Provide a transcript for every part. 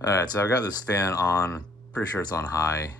All right, so I've got this fan on, pretty sure it's on high.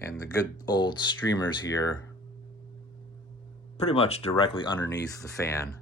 And the good old streamers here, pretty much directly underneath the fan,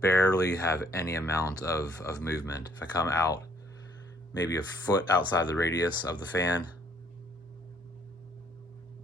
barely have any amount of movement. If I come out maybe a foot outside the radius of the fan,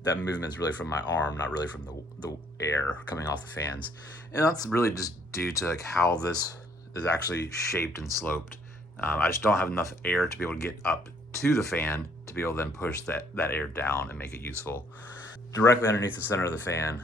that movement's really from my arm, not really from the air coming off the fans. And that's really just due to like how this is actually shaped and sloped. I just don't have enough air to be able to get up to the fan to be able to then push that air down and make it useful. Directly underneath the center of the fan,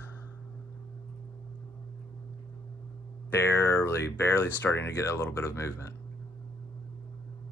barely starting to get a little bit of movement.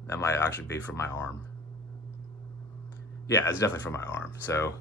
That might actually be from my arm. Yeah, it's definitely from my arm. So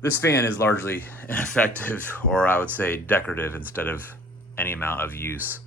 this fan is largely ineffective, or I would say decorative instead of any amount of use.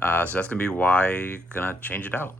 So that's gonna be why I'm gonna change it out.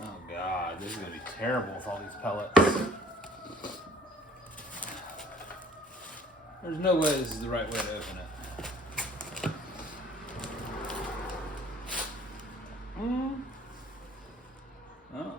Oh God, this is gonna be terrible with all these pellets. There's no way this is the right way to open it. Oh.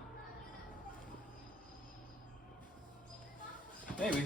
Maybe.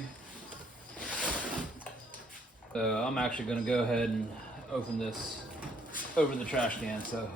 So I'm actually gonna go ahead and open this over the trash can, so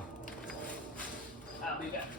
I'll be back.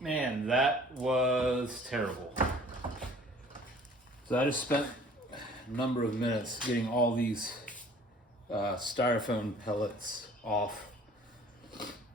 Man, that was terrible. So I just spent a number of minutes getting all these styrofoam pellets off.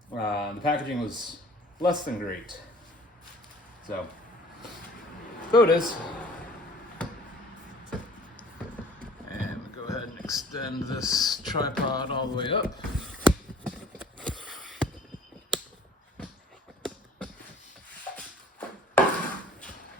The packaging was less than great. So it is. And we'll go ahead and extend this tripod all the way up.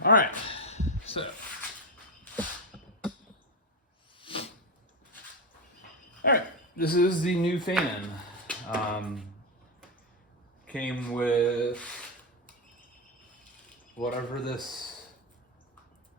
All right, so. All right, this is the new fan. Came with whatever this,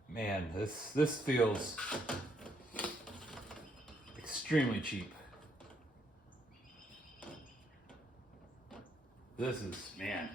man, this feels extremely cheap. This is, man.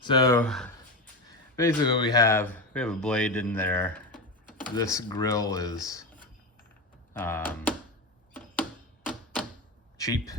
So basically what we have a blade in there. This grill is cheap.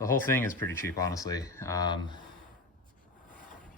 The whole thing is pretty cheap, honestly.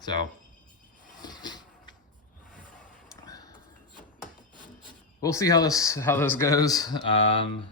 So we'll see how this goes. I'm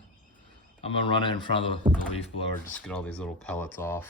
gonna run it in front of the leaf blower, just get all these little pellets off.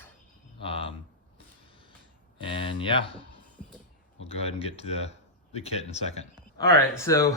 And yeah, we'll go ahead and get to the kit in a second. All right, so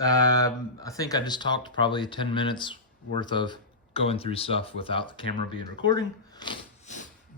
I think I just talked probably 10 minutes worth of going through stuff without the camera being recording.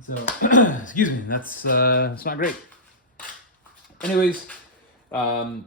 So, excuse me, that's not great. Anyways, the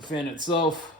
fan itself,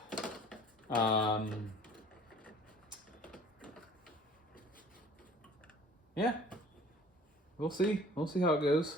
yeah, we'll see how it goes.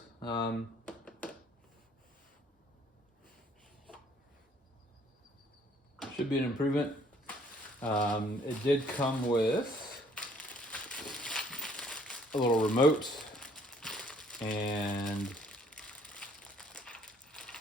Should be an improvement. It did come with a little remote and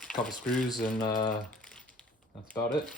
a couple screws, and that's about it.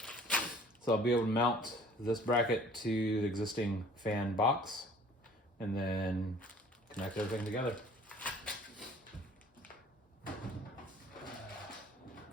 So I'll be able to mount this bracket to the existing fan box and then connect everything together.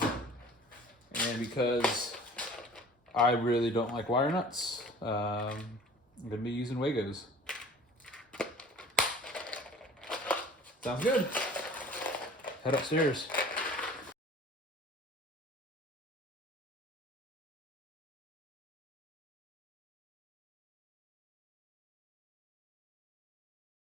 And because I really don't like wire nuts, I'm gonna be using Wagos. Sounds good. Head upstairs.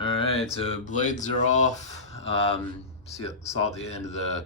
All right, so blades are off. Saw at the end of the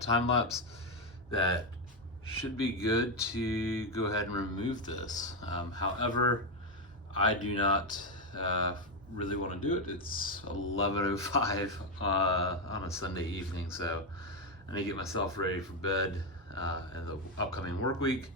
time lapse that should be good to go ahead and remove this. However, I do not really want to do it. It's 11:05 on a Sunday evening, so I need to get myself ready for bed in the upcoming work week.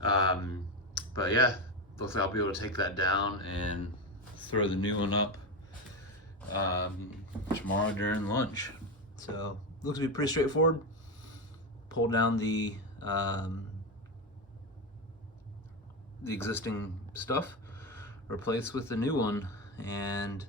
But yeah, looks like I'll be able to take that down and throw the new one up tomorrow during lunch. So looks to be pretty straightforward. Pull down the existing stuff, replace with the new one, and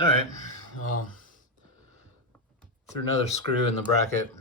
all right. Well, threw another screw in the bracket.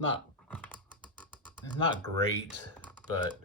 It's not great, but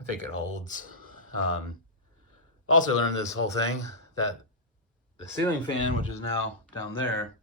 I think it holds. Also learned this whole thing that the ceiling fan, which is now down there,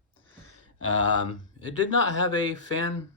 it did not have a fan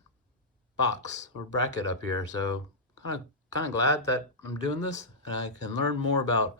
box or bracket up here, so kind of glad that I'm doing this and I can learn more about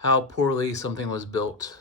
how poorly something was built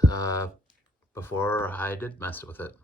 before I did mess with it.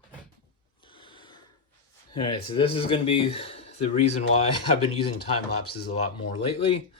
All right, so this is going to be the reason why I've been using time lapses a lot more lately.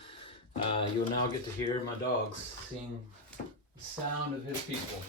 You'll now get to hear my dogs sing the sound of his people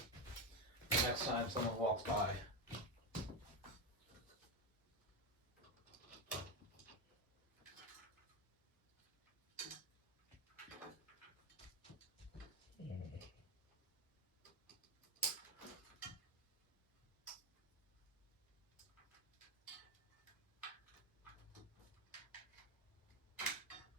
next time someone walks by.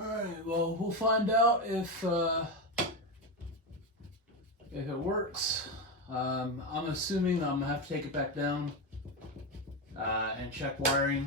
Alright, well, we'll find out if it works. I'm assuming I'm gonna have to take it back down and check wiring,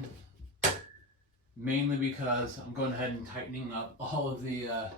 mainly because I'm going ahead and tightening up all of the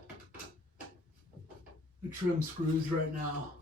trim screws right now.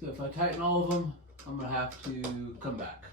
So if I tighten all of them, I'm gonna have to come back.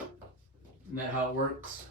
Isn't that how it works?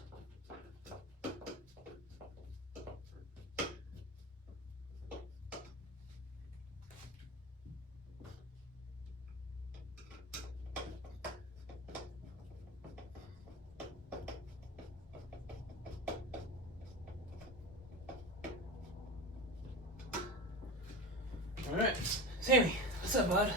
All right, Sammy, what's up, bud?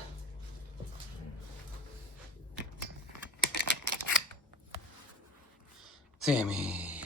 Sammy.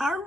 All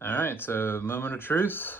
right, so moment of truth.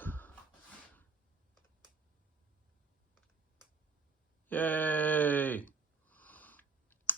Yay!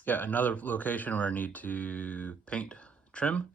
Yeah, another location where I need to paint trim.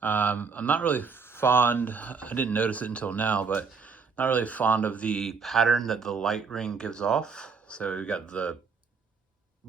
I'm not really fond, I didn't notice it until now, but not really fond of the pattern that the light ring gives off. So we got the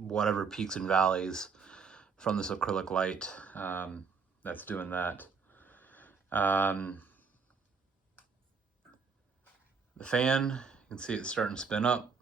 whatever peaks and valleys from this acrylic light. That's doing that. The fan, you can see it's starting to spin up.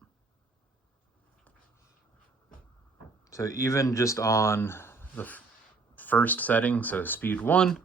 So even just on the first setting, so speed 1,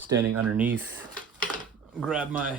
standing underneath, grab my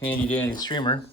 handy dandy streamer.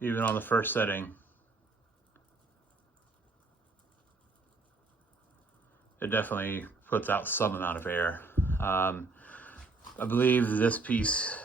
Even on the first setting, it definitely puts out some amount of air. I believe this piece,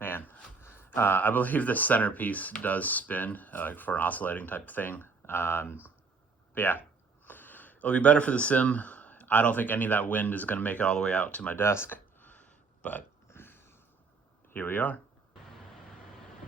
I believe this center piece does spin, like for an oscillating type of thing. But yeah, it'll be better for the sim. I don't think any of that wind is gonna make it all the way out to my desk, but here we are.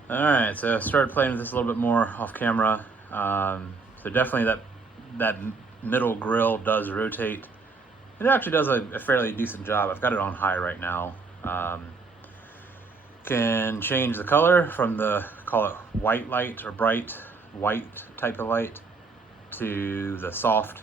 All right, so I started playing with this a little bit more off camera. So definitely that middle grill does rotate. It actually does a fairly decent job. I've got it on high right now. Can change the color from the, call it white light or bright white type of light, to the soft,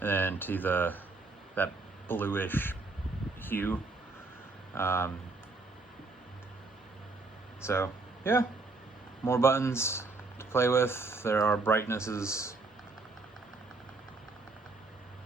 and then to that bluish hue. So yeah, more buttons to play with. There are brightnesses.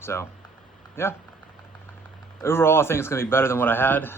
So yeah, overall I think it's gonna be better than what I had.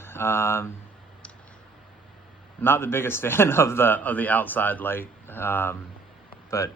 Not the biggest fan of the outside light, but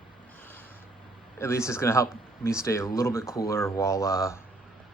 at least it's gonna help me stay a little bit cooler while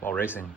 racing.